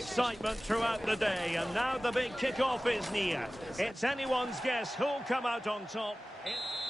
excitement throughout the day, and now the big kick-off is near. It's anyone's guess who'll come out on top.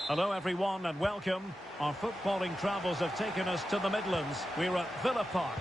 Hello everyone and welcome. Our footballing travels have taken us to the Midlands. We're at Villa Park.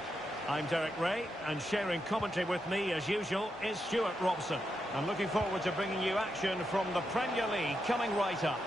I'm Derek Ray, and sharing commentary with me as usual is Stuart Robson. I'm looking forward to bringing you action from the Premier League coming right up.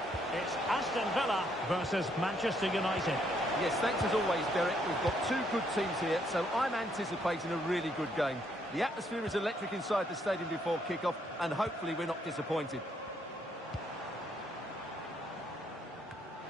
It's Aston Villa versus Manchester United. Yes, thanks as always, Derek. We've got two good teams here, so I'm anticipating a really good game. The atmosphere is electric inside the stadium before kick-off, and hopefully we're not disappointed.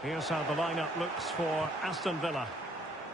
Here's how the lineup looks for Aston Villa.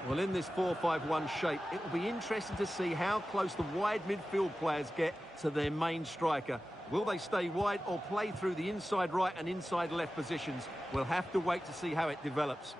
Well, in this 4-5-1 shape, it will be interesting to see how close the wide midfield players get to their main striker. Will they stay wide or play through the inside right and inside left positions? We'll have to wait to see how it develops.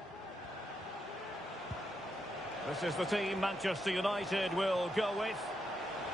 This is the team Manchester United will go with.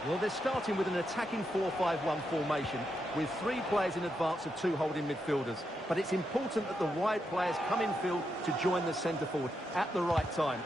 Well, they're starting with an attacking 4-5-1 formation with three players in advance of two holding midfielders. But it's important that the wide players come in field to join the centre forward at the right time.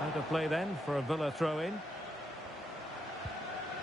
Out of play then for a Villa throw-in.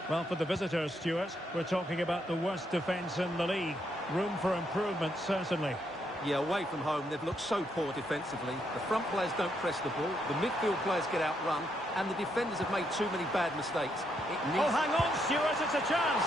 Well, for the visitors, Stuart, we're talking about the worst defence in the league. Room for improvement, certainly. Yeah, away from home, they've looked so poor defensively. The front players don't press the ball, the midfield players get outrun, and the defenders have made too many bad mistakes. Oh, hang on, Stuart, it's a chance!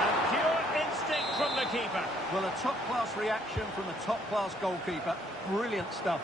And pure instinct from the keeper. Well, a top-class reaction from a top-class goalkeeper. Brilliant stuff.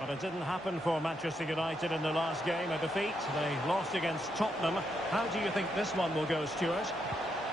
But it didn't happen for Manchester United in the last game, a defeat. They lost against Tottenham. How do you think this one will go, Stuart?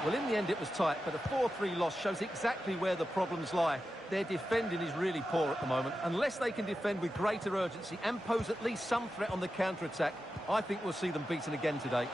Well, in the end it was tight, but a 4-3 loss shows exactly where the problems lie. Their defending is really poor at the moment. Unless they can defend with greater urgency and pose at least some threat on the counter-attack, I think we'll see them beaten again today.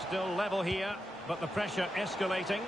Still level here, but the pressure escalating.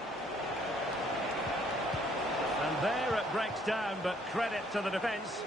And there it breaks down, but credit to the defence.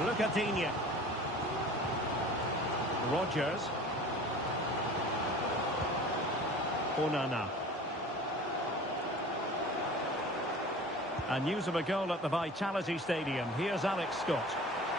Look at Digne. Rodgers. Onana. And news of a goal at the Vitality Stadium. Here's Alex Scott.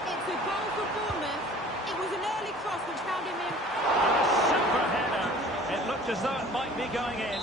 It's a goal for Bournemouth. It was an early cross which found him in. And a super header. It looked as though it might be going in.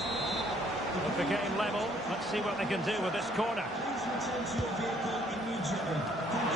With the game level, let's see what they can do with this corner.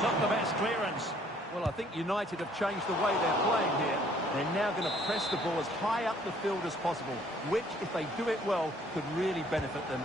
Not the best clearance. Well, I think United have changed the way they're playing here. They're now going to press the ball as high up the field as possible, which, if they do it well, could really benefit them.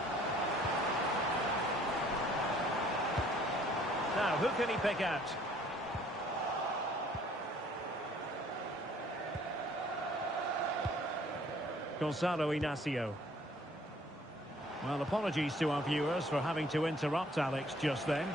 Now, who can he pick out? Gonzalo Inacio. Well, apologies to our viewers for having to interrupt Alex just then.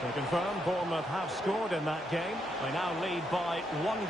To confirm, Bournemouth have scored in that game. They now lead by 1-0.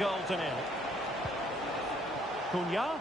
Cunha.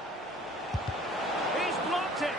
He's blocked it.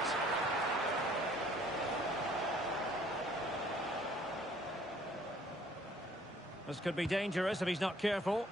This could be dangerous if he's not careful.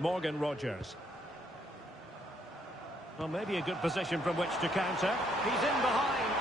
Morgan Rodgers. Well, maybe a good position from which to counter. He's in behind.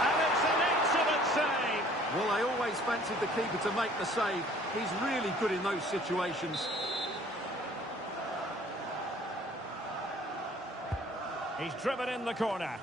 And it's an excellent save. Well, I always fancied the keeper to make the save. He's really good in those situations. He's driven in the corner.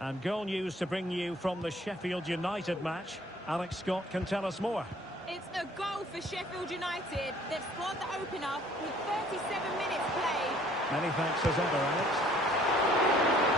And goal news to bring you from the Sheffield United match. Alex Scott can tell us more. It's a goal for Sheffield United. They've scored the opener with 37 minutes played. Many thanks as ever, Alex.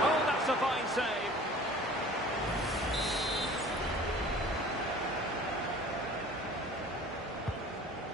Oh, that's a fine save.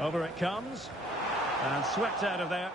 Over it comes. And swept out of there.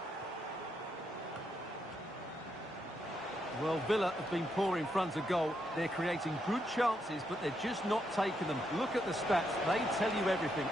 Well, Villa have been poor in front of goal. They're creating good chances, but they're just not taking them. Look at the stats. They tell you everything.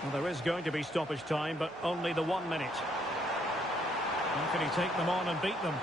Well, there is going to be stoppage time, but only the 1 minute. How can he take them on and beat them?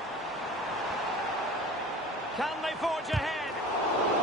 Can they forge ahead?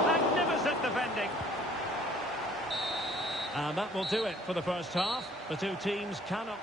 Magnificent defending. And that will do it for the first half. The two teams cannot...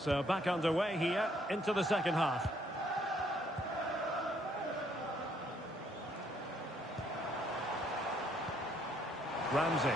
So back underway here into the second half. Ramsey.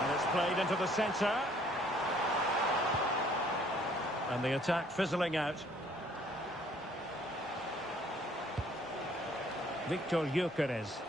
And it's played into the centre. And the attack fizzling out. Victor Gyökeres.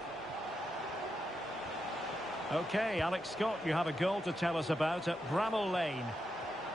Okay, Alex Scott, you have a goal to tell us about at Bramall Lane.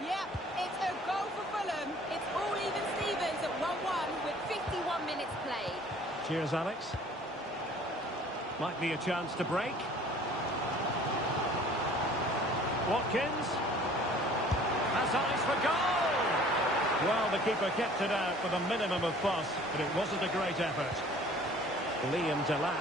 Yep, it's a goal for Fulham. It's all even Stevens at 1-1 with 51 minutes played. Cheers, Alex. Might be a chance to break. Watkins. Has eyes for goal! Well, the keeper kept it out with a minimum of fuss, but it wasn't a great effort. Liam Delap.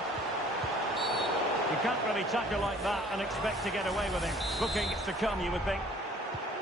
You can't really tackle like that and expect to get away with it. Booking to come, you would think.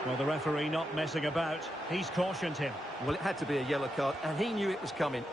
Well, the referee not messing about. He's cautioned him. Well, it had to be a yellow card, and he knew it was coming.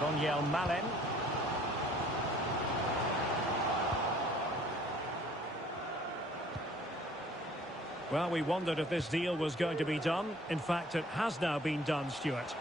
Daniel Malen. Well, we wondered if this deal was going to be done. In fact, it has now been done, Stuart.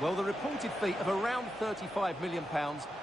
Well, the reported fee of around £35 million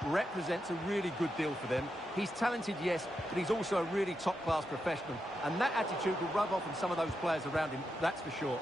represents a really good deal for them. He's talented, yes, but he's also a really top-class professional. And that attitude will rub off on some of those players around him, that's for sure.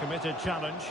Committed challenge.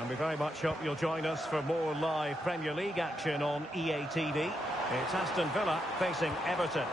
And we very much hope you'll join us for more live Premier League action on EA TV. It's Aston Villa facing Everton.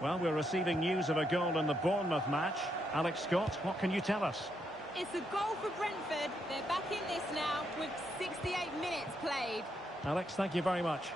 Well, we're receiving news of a goal in the Bournemouth match. Alex Scott, what can you tell us? It's a goal for Brentford. They're back in this now with 68 minutes played. Alex, thank you very much.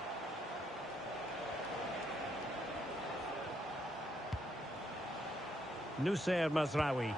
Nussair Mazraoui.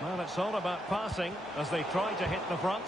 Well, it's all about passing as they try to hit the front.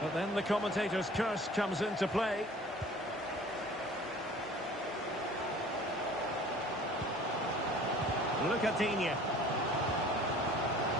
But then the commentator's curse comes into play. Lucadinha.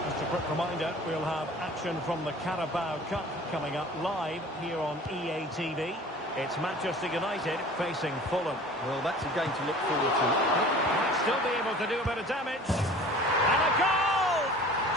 Just a quick reminder, we'll have action from the Carabao Cup coming up live here on EA TV. It's Manchester United facing Fulham. Well, that's a game to look forward to. Might still be able to do a bit of damage. And a goal!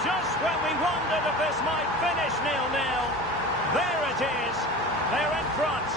Just when we wondered if this might finish 0-0. There it is. They're in front.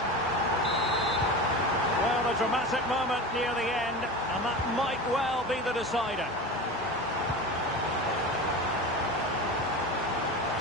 Well, a dramatic moment near the end, and that might well be the decider.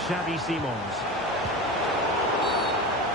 Xavi Simons.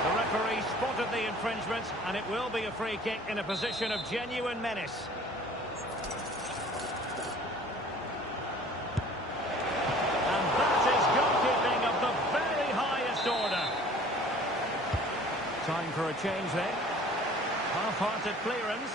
The referee spotted the infringement, and it will be a free kick in a position of genuine menace. And that is goalkeeping of the very highest order. Time for a change then. Half-hearted clearance.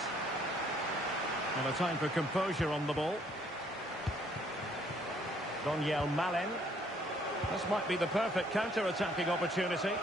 And a time for composure on the ball. Daniel Malen. This might be the perfect counter-attacking opportunity.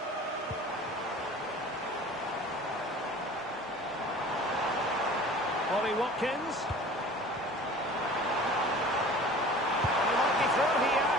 Ollie Watkins. He might be through here.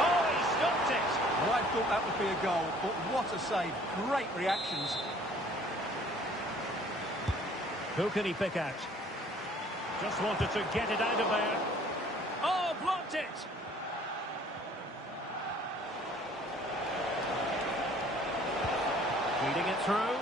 Oh, he stopped it. Well, I thought that would be a goal, but what a save. Great reactions. Who can he pick out? Just wanted to get it out of there. Oh, blocked it. Feeding it through.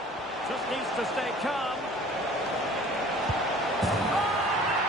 Just needs to stay calm. Oh,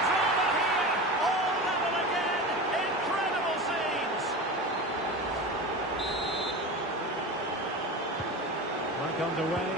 drama here! All level again! Incredible scenes! Back underway,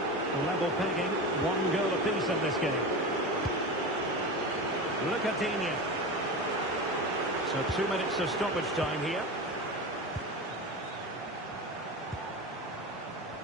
level pegging, 1 goal apiece in this game. Look at Dina. So 2 minutes of stoppage time here.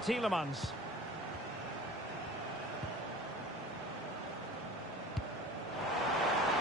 Tielemans.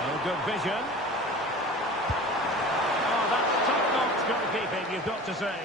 Oh, good vision. Oh, that's top-notch goalkeeping, you've got to say.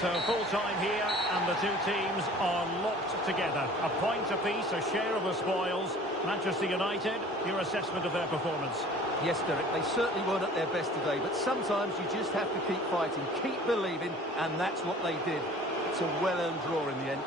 So full time here, and the two teams are locked together. A point apiece, a share of the spoils. Manchester United, your assessment of their performance? Yes, Derek, they certainly weren't at their best today, but sometimes you just have to keep fighting, keep believing, and that's what they did. It's a well-earned draw in the end.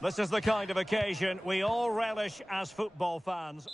This is the kind of occasion we all relish as football fans.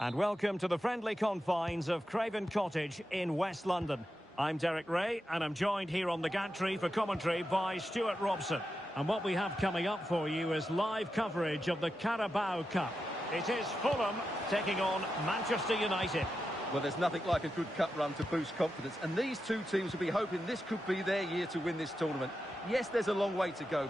And welcome to the friendly confines of Craven Cottage in West London. I'm Derek Ray, and I'm joined here on the gantry for commentary by Stuart Robson. And what we have coming up for you is live coverage of the Carabao Cup. It is Fulham taking on Manchester United. Well, there's nothing like a good cup run to boost confidence, and these two teams will be hoping this could be their year to win this tournament. Yes, there's a long way to go,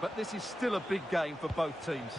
but this is still a big game for both teams.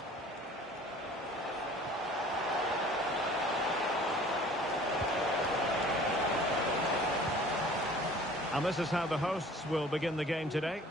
And this is how the hosts will begin the game today.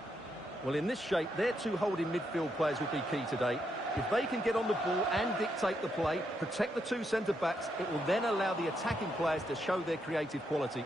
Well, in this shape, their two holding midfield players will be key today. If they can get on the ball and dictate the play, protect the two centre-backs, it will then allow the attacking players to show their creative quality.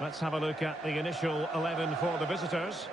Let's have a look at the initial 11 for the visitors.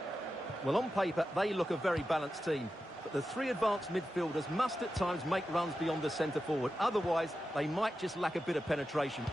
Well, on paper, they look a very balanced team. But the three advanced midfielders must at times make runs beyond the centre-forward. Otherwise, they might just lack a bit of penetration.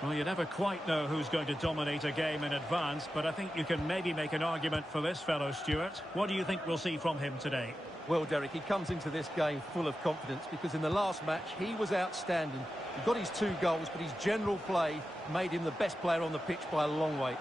Well, you never quite know who's going to dominate a game in advance, but I think you can maybe make an argument for this fellow, Stuart. What do you think we'll see from him today? Well, Derek, he comes into this game full of confidence because in the last match, he was outstanding. He got his 2 goals, but his general play made him the best player on the pitch by a long way.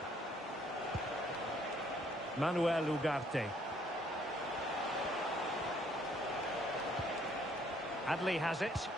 Manuel Ugarte. Adley has it.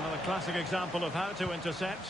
Well, a classic example of how to intercept.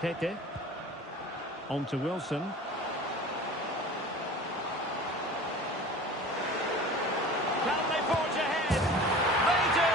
Tete. On to Wilson. Can they forge ahead? They do!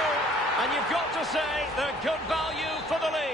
And you've got to say they're good value for the lead.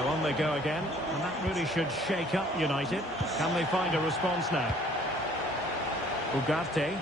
So on they go again, and that really should shake up United. Can they find a response now? Ugarte.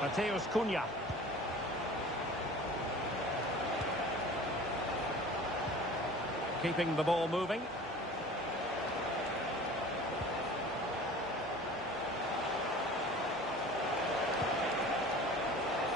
Mateus Cunha. Keeping the ball moving.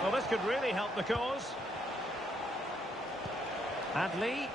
Well, this could really help the cause. Adli.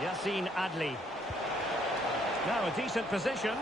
Yassine Adli. Now a decent position.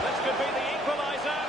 This could be the equaliser.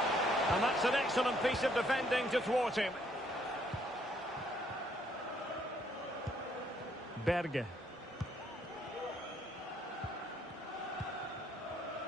And that's an excellent piece of defending to thwart him. Berge.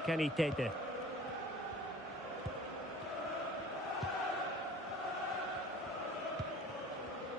Kenny Tete.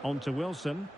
On to Wilson.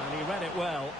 And he read it well.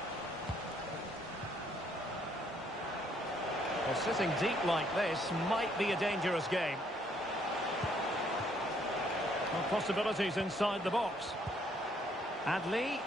Well, sitting deep like this might be a dangerous game. Well, possibilities inside the box. Adli.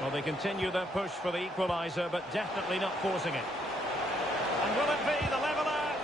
Well, they continue their push for the equaliser, but definitely not forcing it. And will it be the leveller?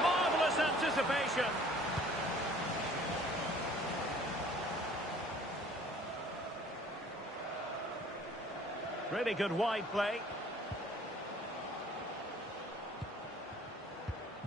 Marvellous anticipation. Really good wide play.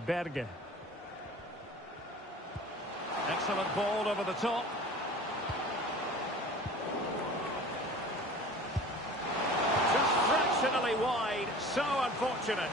Berge. Excellent ball over the top. Just fractionally wide. So unfortunate.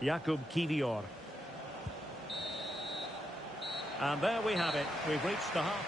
Jakub Kivior. And there we have it. We've reached the half.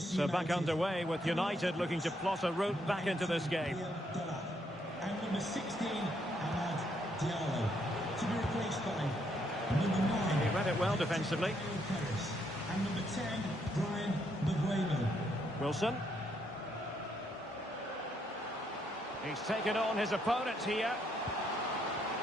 So back underway with United looking to plot a route back into this game. And number 16, Ahmad Diallo, to be replaced by number 9. He read it well defensively. And number 10, Brian Maguire. Wilson. He's taken on his opponent here.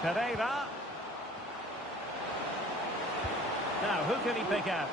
Pereira. Now, who can he pick out?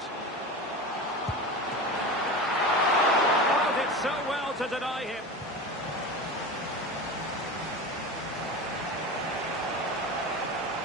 So well to deny him.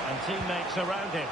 And teammates around him.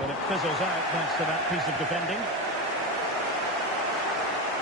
But it fizzles out thanks to that piece of defending.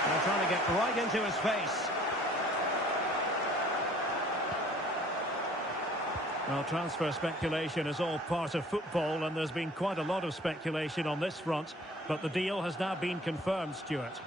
They're trying to get right into his face. Well, transfer speculation is all part of football, and there's been quite a lot of speculation on this front, but the deal has now been confirmed, Stuart.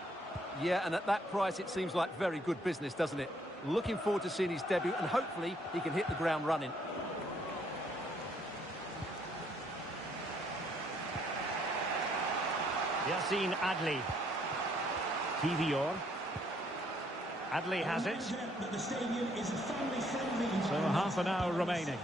Yeah, and at that price it seems like very good business, doesn't it? Looking forward to seeing his debut, and hopefully he can hit the ground running. Yassine Adli. Kivior. Adli has it. So half an hour remaining.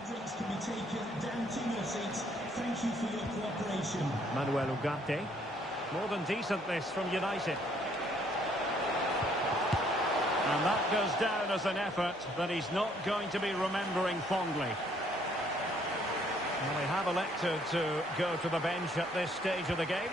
Manuel Ugarte. More than decent this from United. And that goes down as an effort that he's not going to be remembering fondly. Well, they have elected to go to the bench at this stage of the game.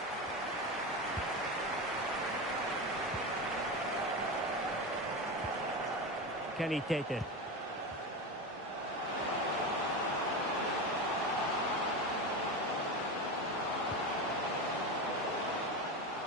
Kenny Tete.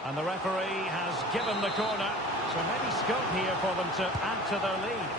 And the referee has given the corner, so maybe scope here for them to add to their lead.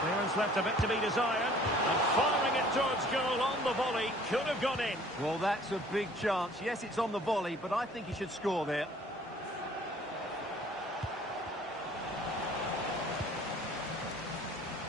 Clearance left a bit to be desired. And firing it towards goal on the volley. Could have gone in. Well, that's a big chance. Yes, it's on the volley, but I think he should score there.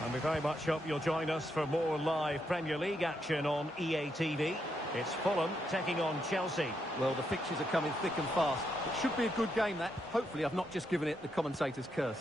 And we very much hope you'll join us for more live Premier League action on EA TV. It's Fulham taking on Chelsea. Well, the fixtures are coming thick and fast. It should be a good game, that. Hopefully, I've not just given it the commentator's curse.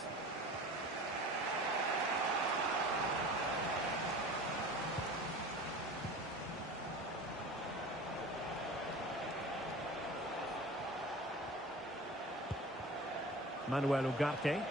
Manuel Ugarte.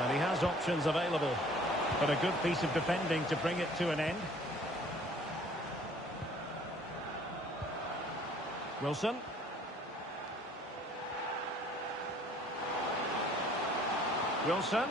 And he has options available. But a good piece of defending to bring it to an end. Wilson. Wilson.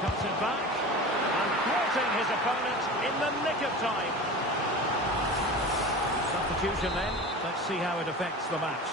Cuts it back. And thwarting his opponent in the nick of time. Substitution then. Let's see how it affects the match.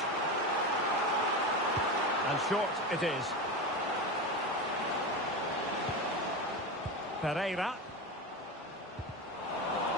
And short it is. Pereira.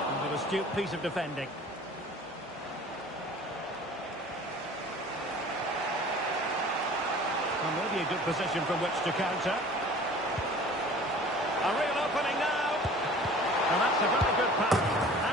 And an astute piece of defending. Well, maybe a good position from which to counter. A real opening now. And that's a very good pass.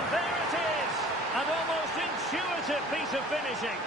And there it is. An almost intuitive piece of finishing.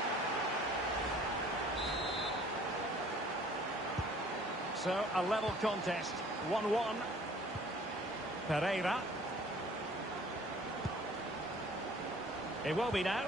So, a level contest, 1-1. Pereira. It will be now.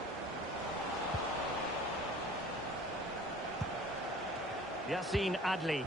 Yassine Adli.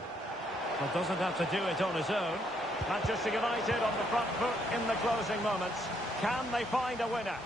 Well, doesn't have to do it on his own. Manchester United on the front foot in the closing moments. Can they find a winner?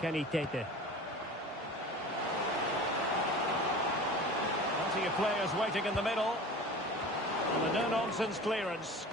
Kenny Tete. Plenty of players waiting in the middle. And a no-nonsense clearance.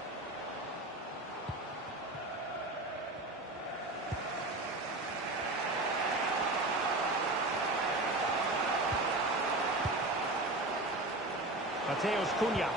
Mateus Cunha.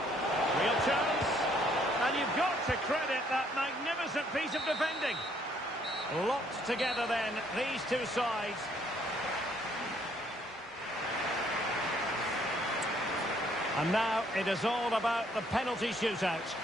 Real chance. And you've got to credit that magnificent piece of defending. Locked together then, these two sides. And now it is all about the penalty shootout.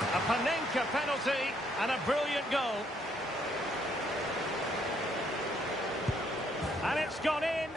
A Panenka penalty and a brilliant goal. And it's gone in.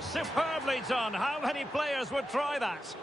Superbly done. How many players would try that?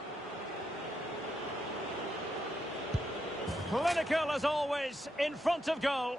Clinical as always, in front of goal.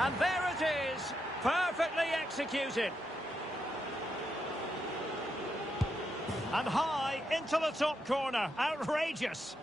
And there it is, perfectly executed. And high into the top corner, outrageous.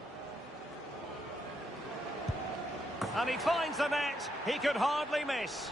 And he finds the net, he could hardly miss.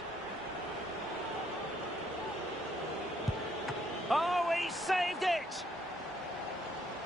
Oh, he saved it!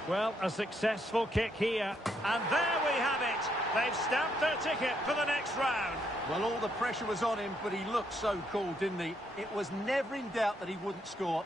Well, a successful kick here. And there we have it. They've stamped their ticket for the next round. Well, all the pressure was on him, but he looked so cool, didn't he? It was never in doubt that he wouldn't score.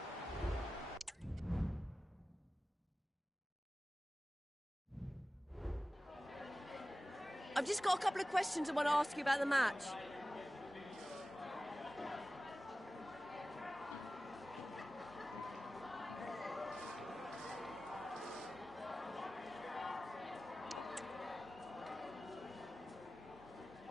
I've just got a couple of questions I want to ask you about the match.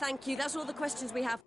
Thank you. That's all the questions we have.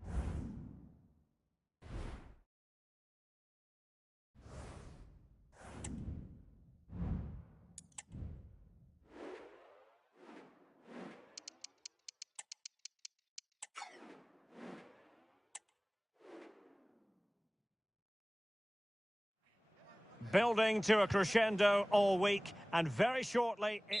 Building to a crescendo all week, and very shortly it...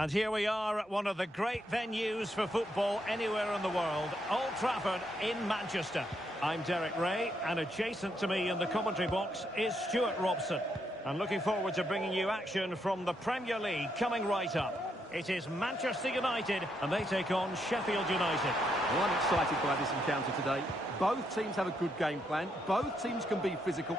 And here we are at one of the great venues for football anywhere in the world, Old Trafford in Manchester. I'm Derek Ray, and adjacent to me in the commentary box is Stuart Robson. And looking forward to bringing you action from the Premier League coming right up. It is Manchester United, and they take on Sheffield United. Well, I'm excited by this encounter today. Both teams have a good game plan, both teams can be physical,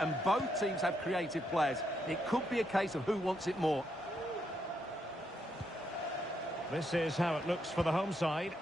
and both teams have creative players. It could be a case of who wants it more. This is how it looks for the home side.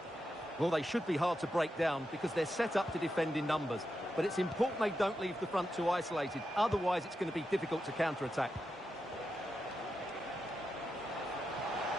Well, they should be hard to break down because they're set up to defend in numbers. But it's important they don't leave the front two isolated. Otherwise, it's going to be difficult to counter-attack.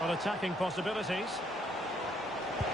On attacking possibilities.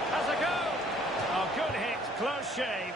Has a go! Oh, good hit, close shave.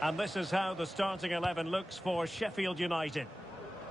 And this is how the starting 11 looks for Sheffield United.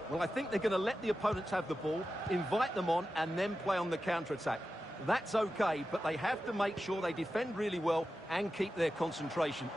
Well, I think they're going to let the opponents have the ball, invite them on, and then play on the counter-attack. That's okay, but they have to make sure they defend really well and keep their concentration.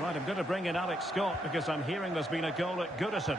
Right, I'm going to bring in Alex Scott because I'm hearing there's been a goal at Goodison.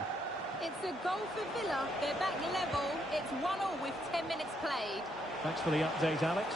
It's a goal for Villa. They're back level. It's 1-1 with 10 minutes played. Thanks for the update, Alex.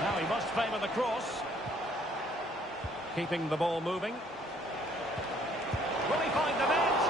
Now he must favour the cross. Keeping the ball moving. Will he find the net?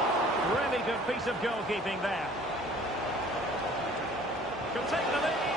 Really good piece of goalkeeping there. Could take the lead.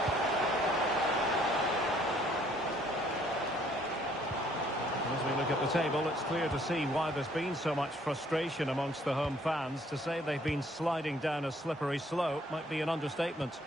As we look at the table, it's clear to see why there's been so much frustration amongst the home fans. To say they've been sliding down a slippery slope might be an understatement.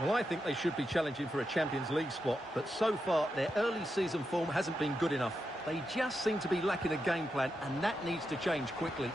Well, I think they should be challenging for a Champions League spot, but so far their early season form hasn't been good enough. They just seem to be lacking a game plan, and that needs to change quickly.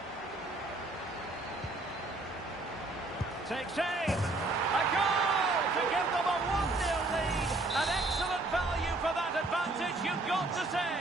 Takes aim! A goal to give them a 1-0 lead! An excellent value for that advantage, you've got to say!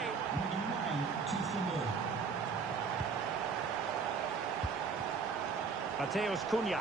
Mateus Cunha.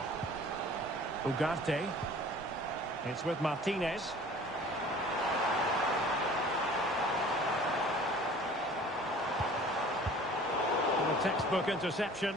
Ugarte. It's with Martinez. A textbook interception.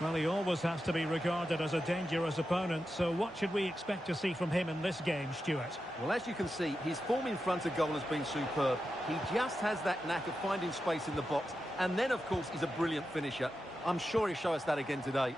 Well, he always has to be regarded as a dangerous opponent, so what should we expect to see from him in this game, Stuart? Well, as you can see, his form in front of goal has been superb. He just has that knack of finding space in the box, and then, of course, he's a brilliant finisher. I'm sure he'll show us that again today.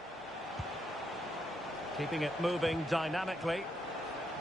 Keeping it moving dynamically.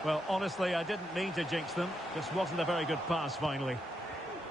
Well, honestly, I didn't mean to jinx them. Just wasn't a very good pass, finally.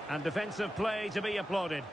And defensive play to be applauded.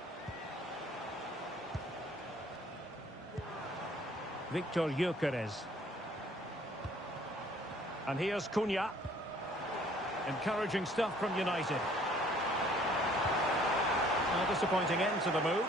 Victor Gyökeres. And here's Cunha. Encouraging stuff from United. A disappointing end to the move.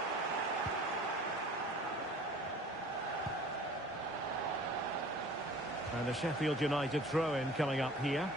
And a Sheffield United throw-in coming up here.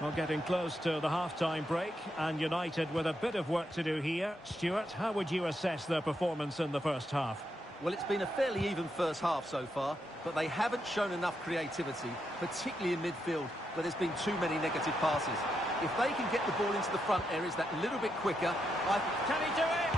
Well, getting close to the half-time break, and United with a bit of work to do here. Stuart, how would you assess their performance in the first half? Well, it's been a fairly even first half so far, but they haven't shown enough creativity, particularly in midfield, where there's been too many negative passes. If they can get the ball into the front areas that little bit quicker, Can he do it?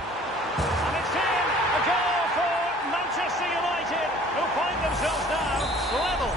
And it's in! A goal for Manchester United, who find themselves now level.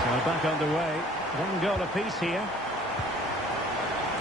So back underway. One goal apiece here.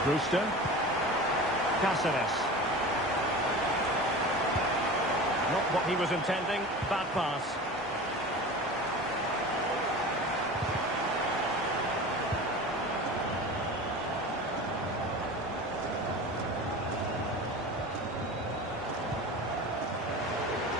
Brewster. Cáceres. Not what he was intending. Bad pass.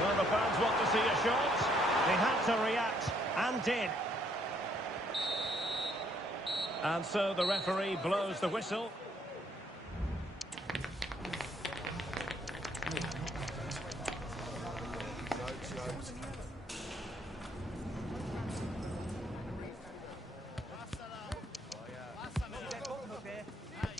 Well, the fans want to see a shot. They had to react, and did. And so the referee blows the whistle.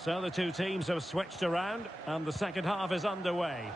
So the two teams have switched around, and the second half is underway.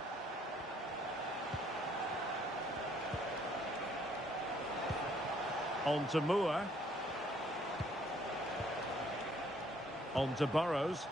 On to Moore. On to Burrows.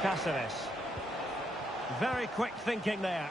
Cáceres. Very quick thinking there.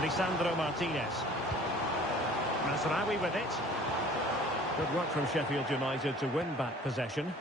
Lisandro Martinez. Masraoui with it. Good work from Sheffield United to win back possession.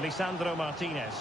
Lisandro Martinez.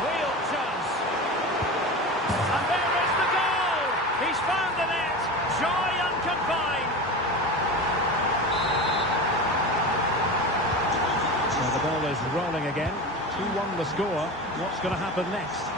Real chance. And there is the goal. He's found the net. Joy unconfined. So the ball is rolling again. 2-1 the score. What's going to happen next?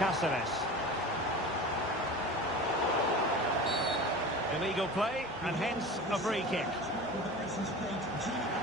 Cáceres. Illegal play, and hence a free kick.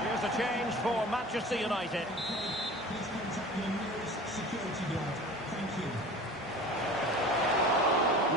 Here's a change for Manchester United. Please contact your nearest security guard. Thank you.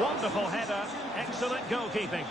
Wonderful header, excellent goalkeeping.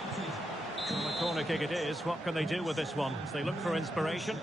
Well, a corner kick it is. What can they do with this one? As they look for inspiration.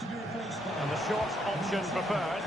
And the short option preferred.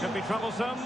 Could be troublesome.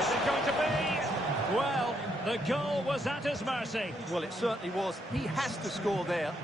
Is it going to be? Well, the goal was at his mercy. Well, it certainly was. He has to score there.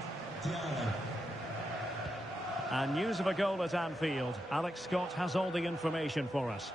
And news of a goal at Anfield. Alex Scott has all the information for us.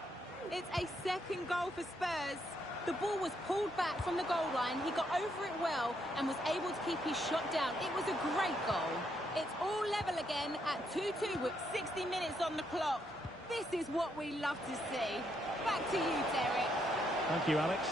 It's a second goal for Spurs. The ball was pulled back from the goal line. He got over it well and was able to keep his shot down. It was a great goal. It's all level again at 2-2 with 60 minutes on the clock. This is what we love to see. Back to you, Derek. Thank you, Alex.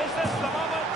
Is this the moment?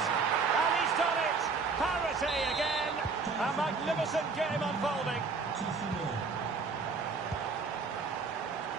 And he's done it! Parity again! A magnificent game unfolding.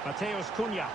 Mateus Cunha.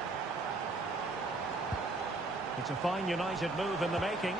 It's a fine United move in the making,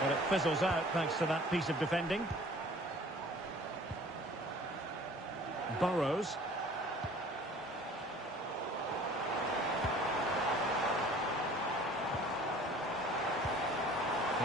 but it fizzles out thanks to that piece of defending. Burrows.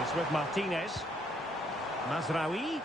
It's with Martinez. Mazraoui.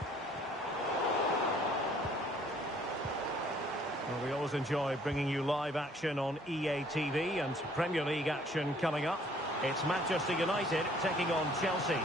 Well, we always enjoy bringing you live action on EA TV and Premier League action coming up. It's Manchester United taking on Chelsea.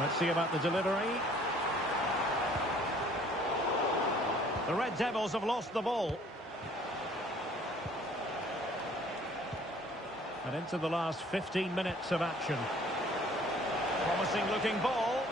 Let's see about the delivery. The Red Devils have lost the ball. And into the last 15 minutes of action. Promising looking ball.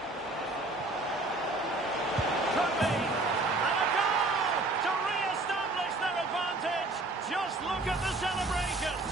Could be. And a goal to re-establish their advantage. Just look at the celebrations.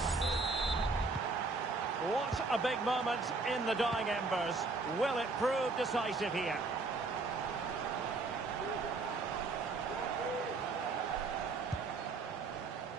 What a big moment in the dying embers. Will it prove decisive here?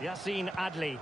Yassine Adli.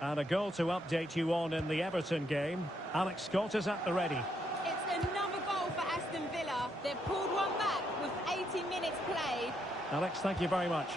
And a goal to update you on in the Everton game. Alex Scott is at the ready. It's another goal for Aston Villa. They've pulled one back with 80 minutes played. Alex, thank you very much.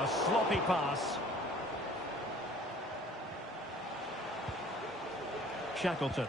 A sloppy pass. Shackleton.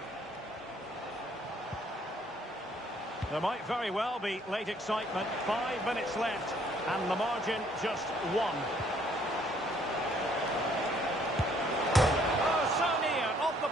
There might very well be late excitement. 5 minutes left. And the margin just 1.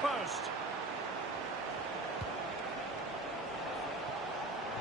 Post.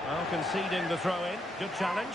Well, conceding the throw-in. Good challenge.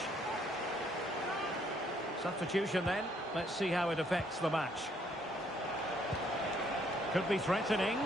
Substitution then. Let's see how it affects the match. Could be threatening.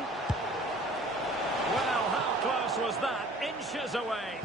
Well, how close was that? Inches away.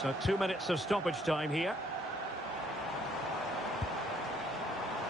So 2 minutes of stoppage time here.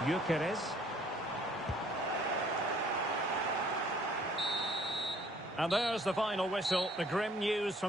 Gyökeres. And there's the final whistle. The grim news from the